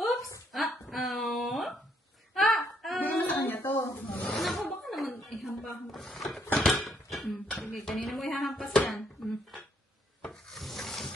Oops! Bigyan mo sa kanya to. Naku, baka naman ihampa. Sige, kanina mo ihahampas yan.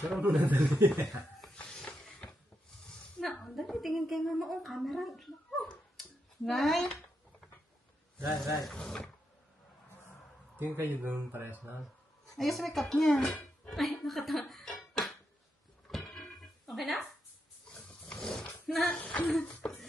Pero muna dali. Dali, tingin kay mama. Oh, camera. Right? Right. Tingin kayo doon parehas na. Ayos makeup niya. Ay, nakatanga. Okay na?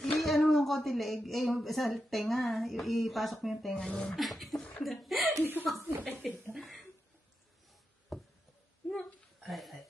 I-ano mo yung konti leg. Yung sa tenga. Ipasok mo yung tenga niya. Hindi ko kasi nakikita. Ay.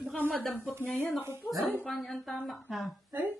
Baka madampot niya yan. Ako po, sa mukha niya ang tama. Ay.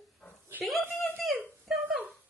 Tingin. Come.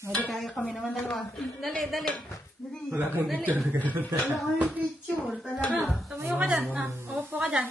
Hindi kaya kami naman dalawa. Dali. Dali. Wala kang picture na gano'n. Wala kami picture talaga. Tumayo ka dyan. Umupo ka dyan.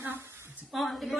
Ligo.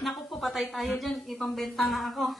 Naku po, patay tayo dyan. Ipambenta nga ako.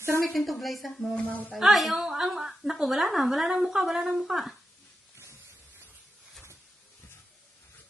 Saan may pinto, Glyza? Mamamaw tayo. Naku, wala nang mukha.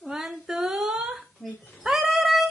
1, 2. Wait. Ray!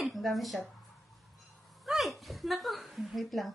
Ang dami shot. Ray! Naku. Wait lang.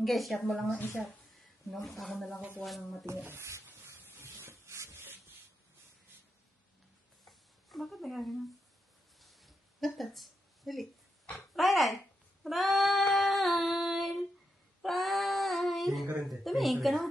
Guys, shot mo lang ang isa. No, ako na lang kukuha ng matinga. Bakit nagagano? That's dali. Ray! Tingin ka rin, te. Tumingin ka na.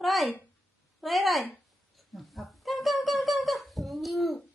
Ray! Up. Come.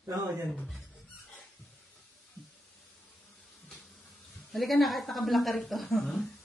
Oo, yan. Halika na, kahit naka-black ka rito.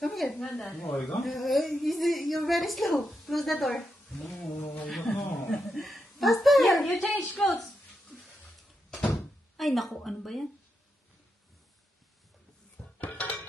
Come here. Ganda. Okay ka? You're very slow. Close the door. Oo. Faster! You change clothes. Ay, naku. Ano ba yan?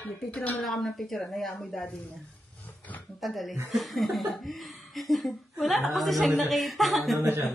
May picture mo lang kami ng picture. Nayaan mo yung daddy niya. Ang tagal eh. Wala na kasi siyang nakita. Ano na siya?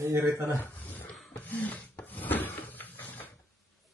Naiirita na.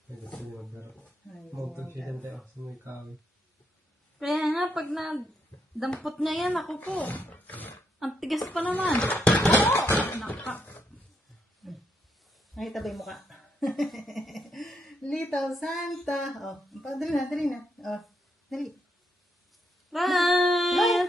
Ay, gusto niyo maglaro. Magtag siya dyan tayo kasi may kawin. Kaya nga, pag dampot niya yan, ako po. Ang tigas pa naman. Naka. Nakita ba yung mukha? Little Santa. Oh, dali na. Oh, dali. Ray!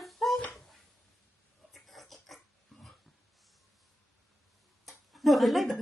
Makalanda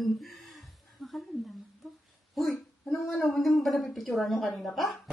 mo to. Huy, hindi mo ba napipicturan yung kanina pa?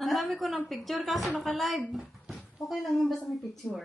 Ang dami ko ng picture kaso naka-live. Okay lang yung basta may picture.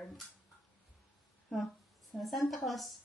Santa Claus.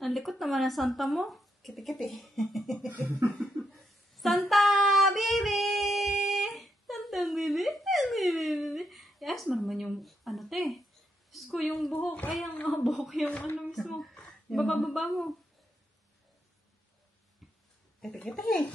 Ang likot naman ng Santa mo. Kiti-kiti. Santa Baby! Santa Baby! Yes, naman yung ano te. Diyos ko, yung buhok. Ay, ang buhok yung ano mismo. Baba mo. Kiti-kiti. Ray!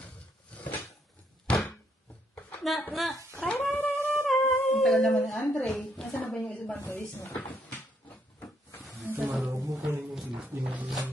Ang tagal naman ni Andre. Nasaan na ba yung isang toys mo? Tumalog mo kunin yung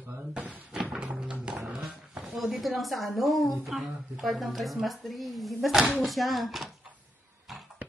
pan. Yung bitana. Oo, dito lang sa ano. Dito ka. Part ng Christmas tree. Basta buo siya.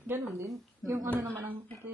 Ganun din. Yung ano naman ang ito.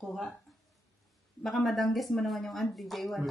Kuha. Baka madangges mo naman yung DJ1.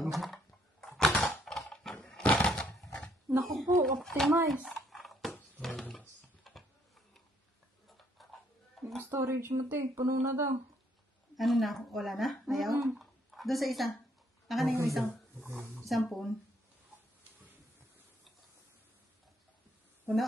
Naku po, optimize. Yung storage mo te, puno na daw. Ano na? Wala na? Ayaw? Doon sa isa. Naka na yung isang phone. Puno?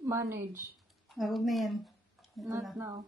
Manage. Huwag na yan. Ito Not na. now.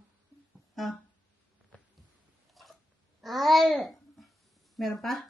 Meron pa?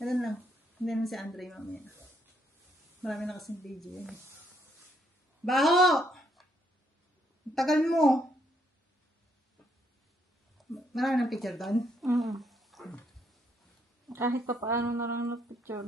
Meron lang. Hindi naman si Andre mamaya. Marami na kasing video yan. Baho! Ang tagal mo. Marami ng picture doon. Kahit pa paano na lang na picture.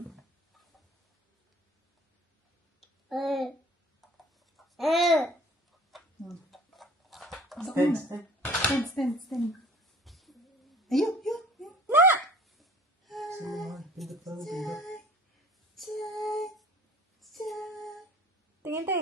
Stand, stand. Stand. Ayun. Na! Sumuhan. Pindot pa ng pindot. Tingin, te.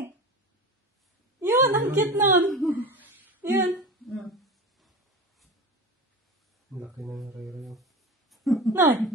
Yun, ang cute nun. Yun. Ang laki ng ray-ray. Nay.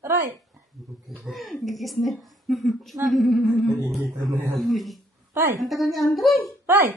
Ray. Gigis na. Na. Naingitan na yan. Ray. Ang tagal ni Andre. Ray.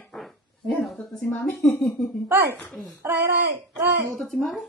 Ayan, nautot na si Mami. Ray. Nautot si Mami.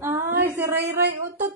Ay, si Ray. Utot.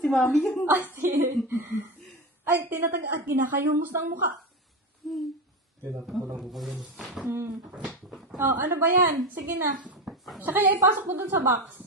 Si Mami yun. Ay, tinatag... At kinakayumos ng mukha. Kailangan ko lang ko yun. Oh, ano ba yan? Sige na. Siya kaya ipasok mo dun sa box.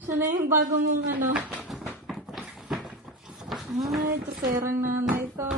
Siya na yung bagong ano. Ay, tuserang nanay ito.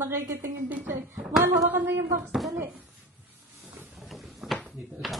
Nakikitingin din siya. Mahal, hawakan mo yung box. Dali. Dito ito.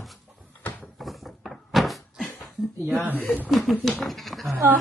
Yan. Oh.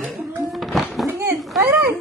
Tingin. Ray.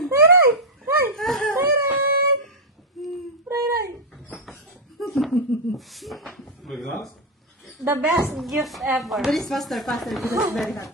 The best gift ever. Bilis, faster. Because it's very hot.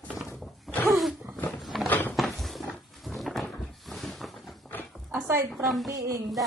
Aside from being the...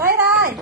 Ray!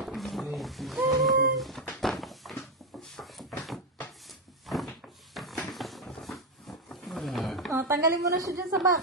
Oh, tanggalin mo na siya dyan sa box.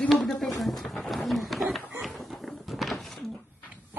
Remove the paper.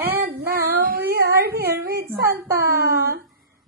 And now we are here with Santa.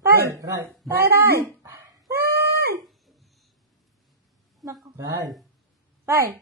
Ray! Right. Nako. Right. Ray!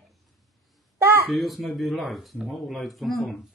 Ta! He use maybe light, no? Light from phone.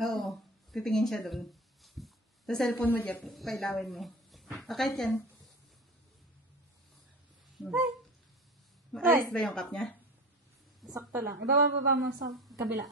Oo. Titingin siya doon. Sa cellphone mo, Jeff. Pailawin mo. Okay, yan. Ayos ba yung cup niya? Sakto lang. Ibaba mo sa kabila.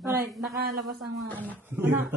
Alright, nakalabas ang mga ano. Ano?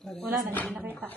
Wala na, hindi nakita.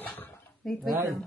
Wait lang.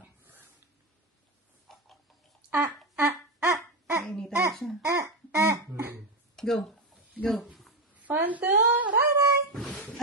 Nainitan na siya. Go. 1, 2, Ray!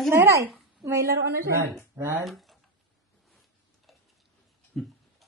Ayun. Ray! May laruan na siya. Right.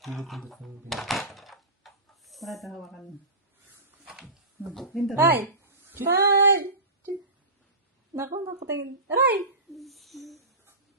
Pindot pa ng pindot. Para hawakan mo. Pindot. Ray! Naku, tingin. Ray!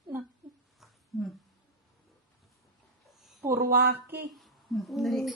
Naku. Purwaki. Dali.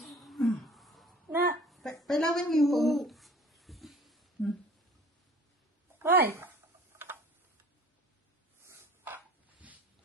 Na. Pailawin mo yung phone. Ray!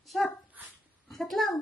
Shut lang.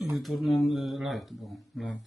You turn on light, bro. Light.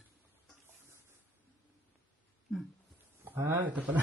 Ito pala.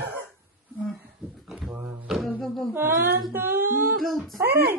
Wow. Go. 1, 2, Clothes. Ray!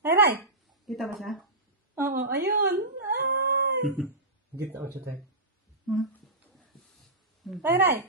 Ray! Kita ba siya? Oo, ayun. Ay! Gita ko siya tayo. Ray!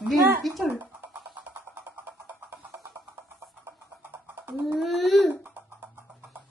Again, picture.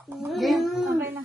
Again. Okay na.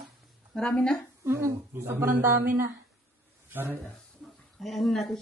Marami na. Sobrang dami na. Aray. Ay, ano natin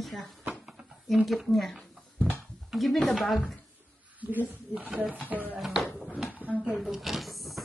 siya? Ingkit niya. Give me the bag. Because that's for, Uncle Lucas.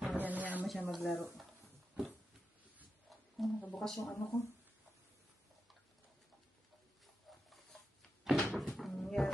Ayan mo siya maglaro. Ay, nakabukas yung ano ko. Yan.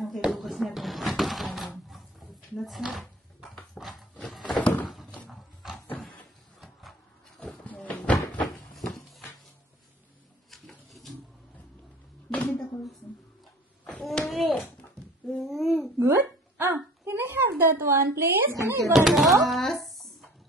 Uncle Lucas niya. That's not. Give me the clothes. Good? Can I have that one, please? Can I Uncle borrow? Lucas.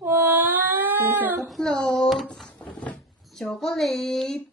Two set Wow! of clothes. Chocolate.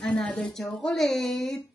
Another chocolate.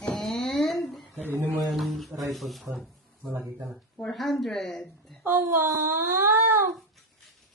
And Kainin mo yan rifle pan. Malaki ka na. 400. Oh, wow!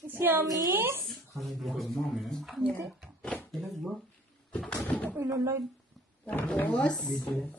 It's yummy. Kalay Good yan. mommy, eh? Yeah. Ilag mo? Ilo live. Tapos, Video yan.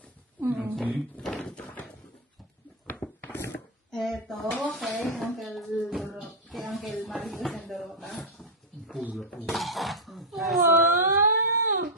Okay. eto, kay Uncle Marius and Dorota. Puso. Wow!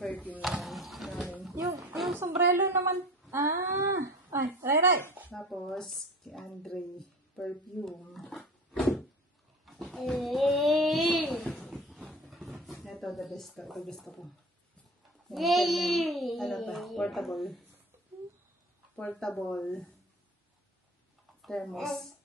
Perfume namin. Yung sombrero naman. Ay, right. Tapos, kay Andre, perfume. Ito, the best. Ito gusto ko. Ano pa? Portable thermos.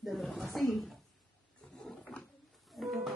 Dalawa kasi. Ito pa.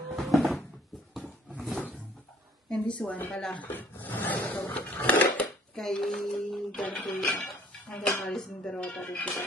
And this one pala. Ito. Kay hanggang Maris ng Dorota rin kita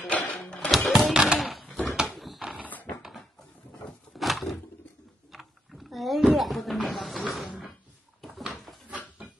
Put in the box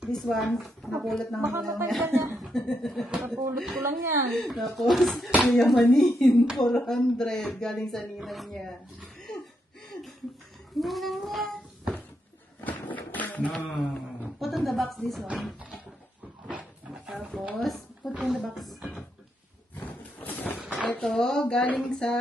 this one, napulot ng Baka ilaw matanggal niya. niya. Napulot ko lang yan. Tapos, mayamanin, 400, galing sa ninang niya. Ninang niya. No. Put in the box this one. Tapos, put in the box. Ito, galing sa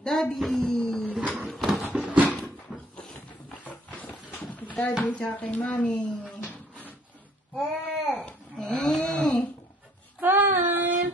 Daddy. Daddy, tsaka kay Mami. Eh. Hi!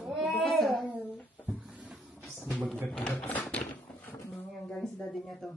Bukas ah. Magkat-kat. Yan, galing sa daddy niya to.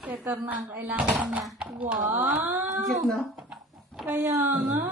Checker na ang kailangan niya. Wow! Cute na. Kaya nga.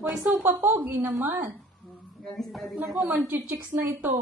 Uy, so papogi naman. Galing sa daddy niya Naku, to. manchichicks na ito.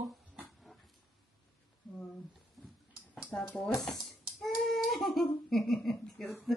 Tapos, cute na.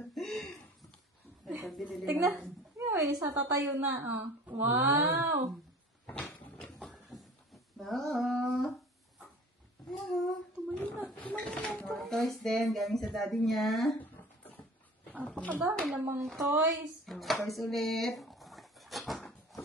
Ito, binili Tignan. namin. Uy, isa tatayo na. Oh. Wow! Oo. Hello. Tumayo na. Toys din, galing sa daddy niya. Kadami namang toys. Toys ulit.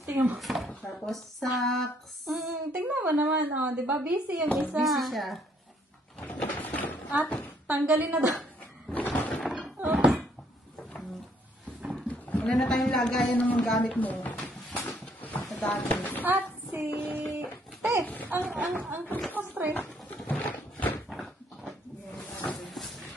Tingnan mo. Tapos socks. Tingnan mo naman. Oh, di ba? Busy yung isa. Busy siya. At tanggalin na daw. Oh. Wala na tayong lagayan ng mga gamit mo. Sa dati. At si... Te! Ang kastre.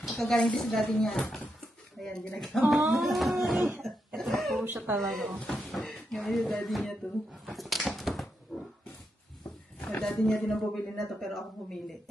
Ito galing din sa daddy niya. Ayan, ginagamit. Ay! Ito po siya talaga. Oh. Ngayon yung daddy niya to. Yung daddy niya din ang bumili na to, pero ako pumili.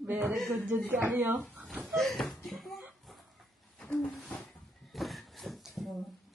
Very good jud kayo.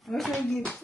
Where's my gift?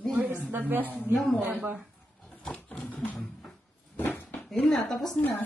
Where is the best No gift more. ever? Ayun na, tapos na.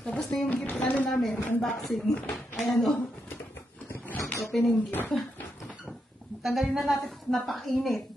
Tapos na yung gift, ano namin, unboxing. Ay ano, opening gift. Tanggalin na natin, napakainit.